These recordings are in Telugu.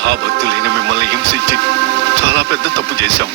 మహాభక్తులైన మిమ్మల్ని హింసించి చాలా పెద్ద తప్పు చేశాం.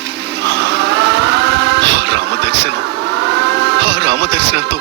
ఆ రామదర్శనంతో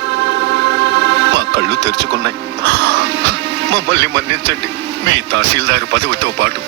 మా కళ్ళు తెరుచుకున్నాయి. మమ్మల్ని మన్నించండి. మీ తహసీల్దారు పదవితో పాటు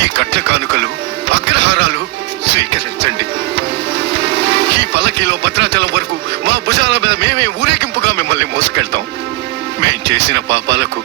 ఈ కట్న కానుకలు, అగ్రహారాలు స్వీకరించండి. ఈ పల్లకీలో భద్రాచలం వరకు మా భుజాల మీద మేమే ఊరేగింపుగా మిమ్మల్ని మోసుకెళ్తాం. మేం చేసిన పాపాలకు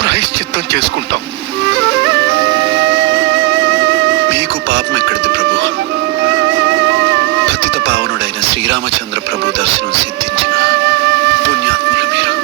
ప్రాయశ్చిత్తం చేసుకుంటాం. మీకు పాపం ఎక్కడిది ప్రభు? పతిత పావనుడైన శ్రీరామచంద్ర ప్రభు దర్శనం సిద్ధించిన పుణ్యాత్ములు మీరు.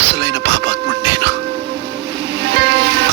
అసలైన పాపాత్ముడు నేను.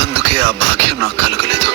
అందుకే ఆ భాగ్యం నాకు కలగలేదు.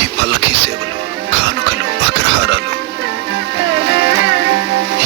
ఈ పల్లకీ సేవలు, కానుకలు, అగ్రహారాలు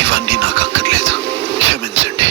ఇవన్నీ నాకు అక్కర్లేదు. క్షమించండి.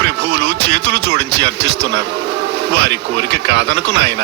ప్రభువులు చేతులు జోడించి అర్థిస్తున్నారు. వారి కోరిక కాదనకు నాయన.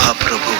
ఆ ప్రభు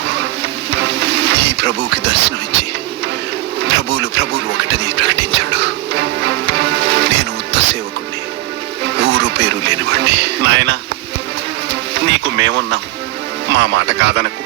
ఈ ప్రభువుకి దర్శనమిచ్చి ప్రభువులు ఒకటని ప్రకటించాడు. నేను ఉత్త సేవకుణ్ణి, ఊరు పేరు లేనివాణ్ణి. నాయన, నీకు మేమున్నాం. మా మాట కాదనకు.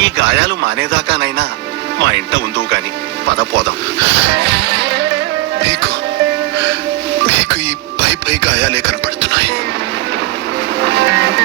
ఈ గాయాలు మానేదాకానైనా మా ఇంట ఉందువు గాని పదపోదాం. మీకు ఈ పై గాయాలే కనపడుతున్నాయి.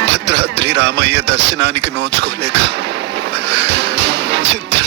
భద్రాద్రి రామయ్య దర్శనానికి నోచుకోలేక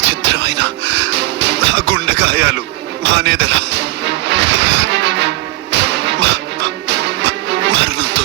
చిత్రమైన ఆ గుండె గాయాలు మానేదలా మరణంతో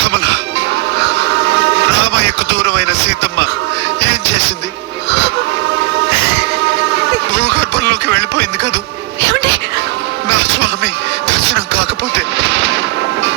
కమల, రామయ్యకు దూరమైన సీతమ్మ ఏం చేసింది? భూగర్భంలోకి వెళ్ళిపోయింది కదూ. నా స్వామి దర్శనం కాకపోతే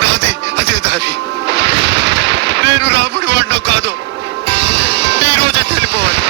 నాది అదే దారి. నేను రాముడి వాడినో కాదో ఈ రోజే తెలిపోవాలి.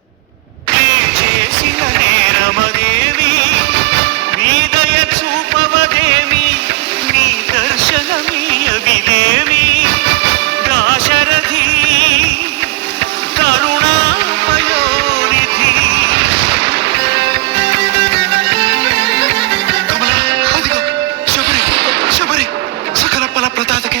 ప్రతాతకే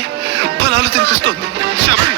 ఫలాలు తినిపిస్తోంది. శబరి,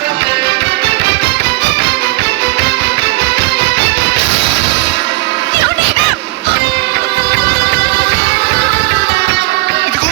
ఇదిగో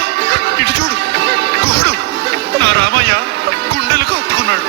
ఇటు చూడు. గుహుడు నా రామయ్య గుండెలకు హత్తుకున్నాడు.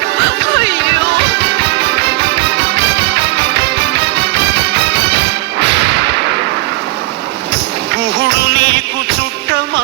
గుహుడు నీకు చుట్టమా,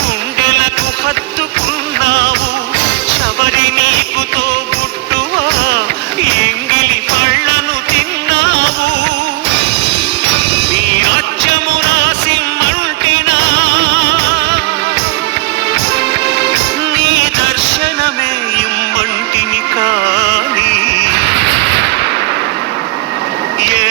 గుండెలకు హత్తుకున్నావు. శబరిని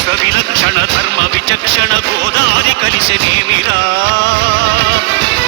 విశ్వ విలక్షణ ధర్మ విచక్షణ గోదారి కలిసెనేమిరా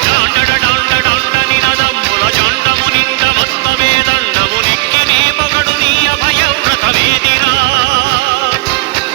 డాండడ డాండ డాండ నినదమ్ముల జాండము నిండ మత్తమే దండము నెక్కినే పొగడు నీ అభయ వ్రతమేదిరా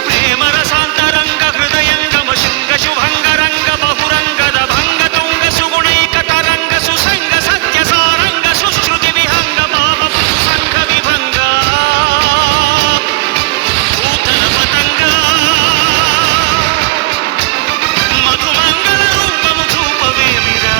ప్రేమ రసాంతరంగ హృదయంగమ శృంగ శుభంగరంగ బహురంగద భంగ తుంగ సుగుణైక తరంగ సుసంగ సత్య సారంగ సుశ్రుతి విహంగ పాప సంఘ విభంగ భూతల పతంగ మధుమంగళ రూపము చూపవేమిరా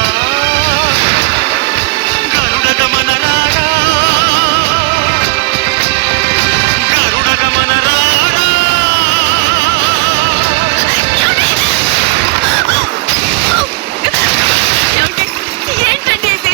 గరుడ గమన రారా గరుడ గమన రారా ఏంటండి ఇది?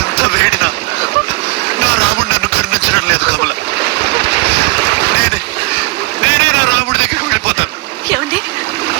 ఎంత వేడినా నా రాముడు నన్ను కరుణించడం లేదు కమల. నేనే నా రాముడి దగ్గరికి వెళ్ళిపోతాను. ఏమండి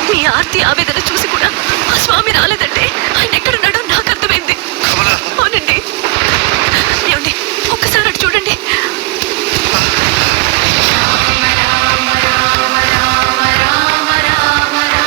మీ ఆర్తి ఆవేదన చూసి కూడా ఆ స్వామి రాలేదంటే ఆయన ఎక్కడున్నాడో నాకు అర్థమైంది. కమల, అవునండి. ఏమండి ఒక్కసారి అటు చూడండి.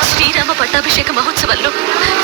శ్రీరామ పట్టాభిషేక మహోత్సవంలో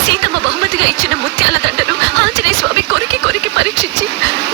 సీతమ్మ బహుమతిగా ఇచ్చిన ముత్యాల దండలు ఆంజనేయ స్వామి కొరికి కొరికి పరీక్షించి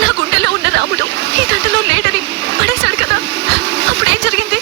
నా గుండెలో ఉన్న రాముడు ఈ దండలో లేడని పడేశాడు కదా. అప్పుడేం జరిగింది?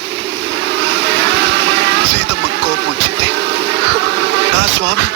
సీతమ్మ కోపం వచ్చింది. నా స్వామి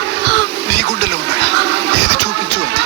నీ గుండెలో ఉన్నాడా, ఏది చూపించు అంది.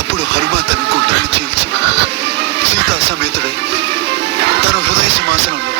అప్పుడు హనుమ తన గుండెని చీల్చి సీతా సమేతుడై తన హృదయ సింహాసనంలో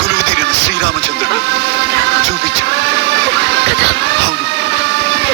కొలువు తీరిన శ్రీరామచంద్రుడు చూపించాడు. కదా అవును,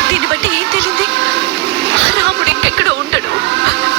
దీన్ని బట్టి ఏం తెలియంది? రాముడు ఇంకెక్కడో ఉండడు,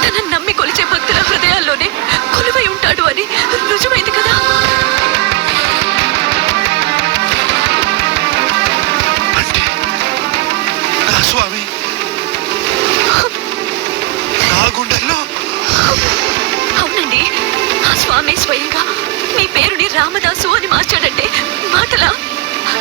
తన నమ్మి కొలిచే భక్తుల హృదయాల్లోనే కొలువై ఉంటాడు అని రుజువైంది కదా. అంటే నా స్వామి నా గుండెల్లో. అవునండి, ఆ స్వామి స్వయంగా మీ పేరుని రామదాసు అని మార్చాడంటే మాటలా?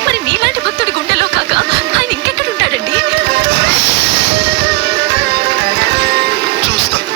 మరి నీలాంటి భక్తుడి గుండెలో కాక ఆయన ఇంకెక్కడుంటాడండి? చూస్తాను,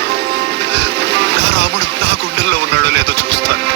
నా రాముడు నా గుండెల్లో ఉన్నాడో లేదో చూస్తాను.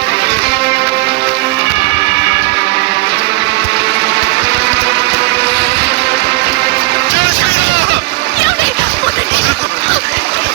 జై శ్రీరామ్! ఏమండి? వద్దండి.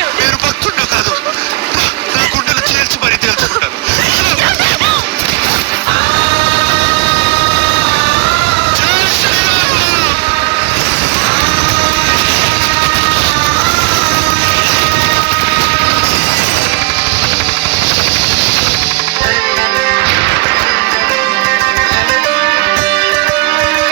ఏమండి? నేను భక్తుడినో కాదు, నా గుండెలు చీల్చి మరీ తేల్చుకుంటాను. జై శ్రీరామ్!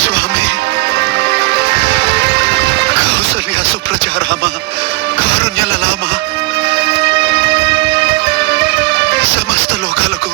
స్వామి, కౌసల్య సుప్రచారామ కారుణ్యలలామ, సమస్త లోకాలకు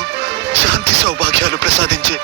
శాంతి సౌభాగ్యాలు ప్రసాదించే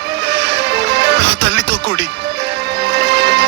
నా తల్లితో కూడి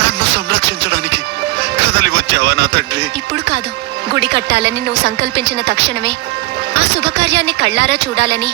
నన్ను సంరక్షించడానికి కదలి వచ్చావా నా తండ్రి? ఇప్పుడు కాదు, గుడి కట్టాలని నువ్వు సంకల్పించిన తక్షణమే ఆ శుభకార్యాన్ని కళ్ళారా చూడాలని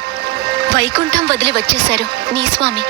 వైకుంఠం వదిలి వచ్చేశారు నీ స్వామి.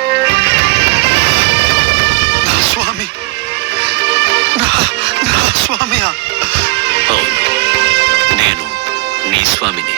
నా స్వామి, నా స్వామియా? అవును, నేను నీ స్వామిని.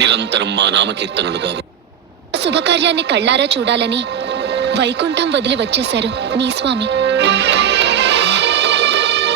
నిరంతరం మా నామకీర్తనలుగా ఆ శుభకార్యాన్ని కళ్ళారా చూడాలని వైకుంఠం వదిలి వచ్చేశారు నీ స్వామి.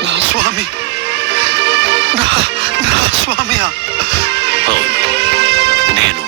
నా స్వామి, నా స్వామియా? అవును, నేను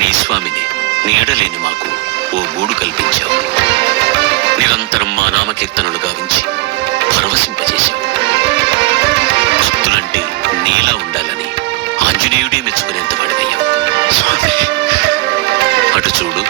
నీ స్వామిని. నీడలేని మాకు ఓ గూడు కల్పించావు. నిరంతరం మా నామకీర్తనలు గావించి పరవశింపజేశావు. భక్తులంటే నీలా ఉండాలని ఆంజనేయుడే మెచ్చుకునేంత వాడివయ్యావు. స్వామి, అటు చూడు.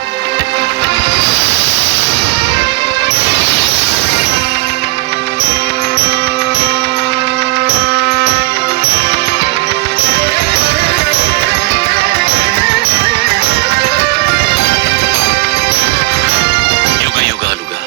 యుగ యుగాలుగా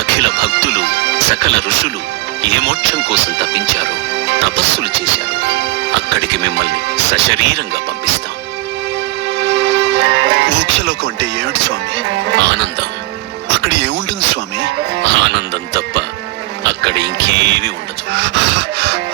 అఖిల భక్తులు సకల ఋషులు ఏ మోక్షం కోసం తప్పించారో, తపస్సులు చేశారు. అక్కడికి మిమ్మల్ని సశరీరంగా పంపిస్తాం. మోక్షలోకం అంటే ఏమిటి స్వామి? ఆనందం. అక్కడ ఏముంటుంది స్వామి? ఆనందం తప్ప అక్కడ ఇంకేమీ ఉండదు.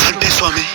అంటే స్వామి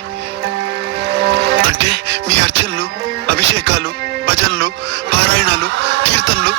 అభిషేకాలు, భజనలు, పారాయణాలు, కీర్తనలు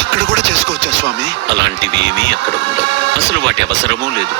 అక్కడ కూడా చేసుకోవచ్చా స్వామి? అలాంటివి ఏమీ అక్కడ ఉండవు. అసలు వాటి అవసరమూ లేదు.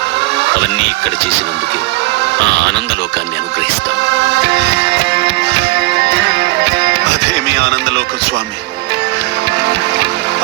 అవన్నీ ఇక్కడ చేసినందుకే ఆ ఆనందలోకాన్ని అనుగ్రహిస్తాం. అదేమి ఆనందలోకం స్వామి?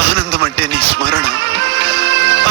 ఆనందం అంటే నీ స్మరణ,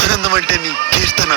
ఆనందం అంటే నీ కీర్తన,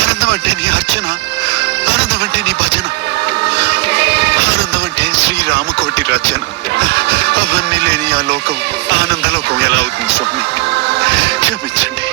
ఆనందం అంటే నీ అర్చన, ఆనందం అంటే నీ భజన, ఆనందం అంటే శ్రీరామకోటి రచన. అవన్నీ లేని ఆ లోకం ఆనందలోకం ఎలా అవుతుంది స్వామి? క్షమించండి,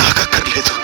నాకక్కర్లేదు.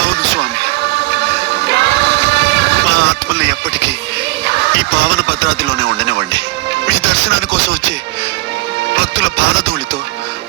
అవును స్వామి, మా ఆత్మల్ని ఎప్పటికీ ఈ పావన భద్రాద్రిలోనే ఉండనివ్వండి. మీ దర్శనాని కోసం వచ్చే భక్తుల పాదధూళితో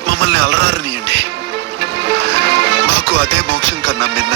మమ్మల్ని అలరారనీయండి. మాకు అదే మోక్షం కన్నా మిన్న.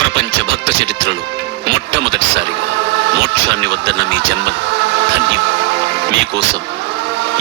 ప్రపంచ భక్త చరిత్రలో మొట్టమొదటిసారిగా మోక్షాన్ని వద్దన్న మీ జన్మలు ధన్యం. మీకోసం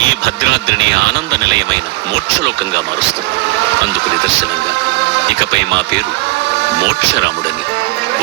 ఈ భద్రాద్రిని ఆనంద నిలయమైన మోక్షలోకంగా మారుస్తున్నాం. అందుకు నిదర్శనంగా ఇకపై మా పేరు మోక్షరాముడని,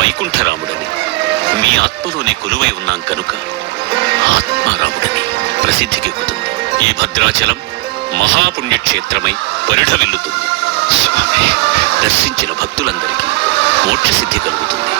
వైకుంఠరాముడని, మీ ఆత్మలోనే కొలువై ఉన్నాం కనుక ఆత్మారాముడని ప్రసిద్ధికెక్కుతుంది. ఈ భద్రాచలం మహాపుణ్యక్షేత్రమై పరిఢవిల్లుతుంది. స్వామి, దర్శించిన భక్తులందరికీ మోక్షసిద్ధి కలుగుతుంది.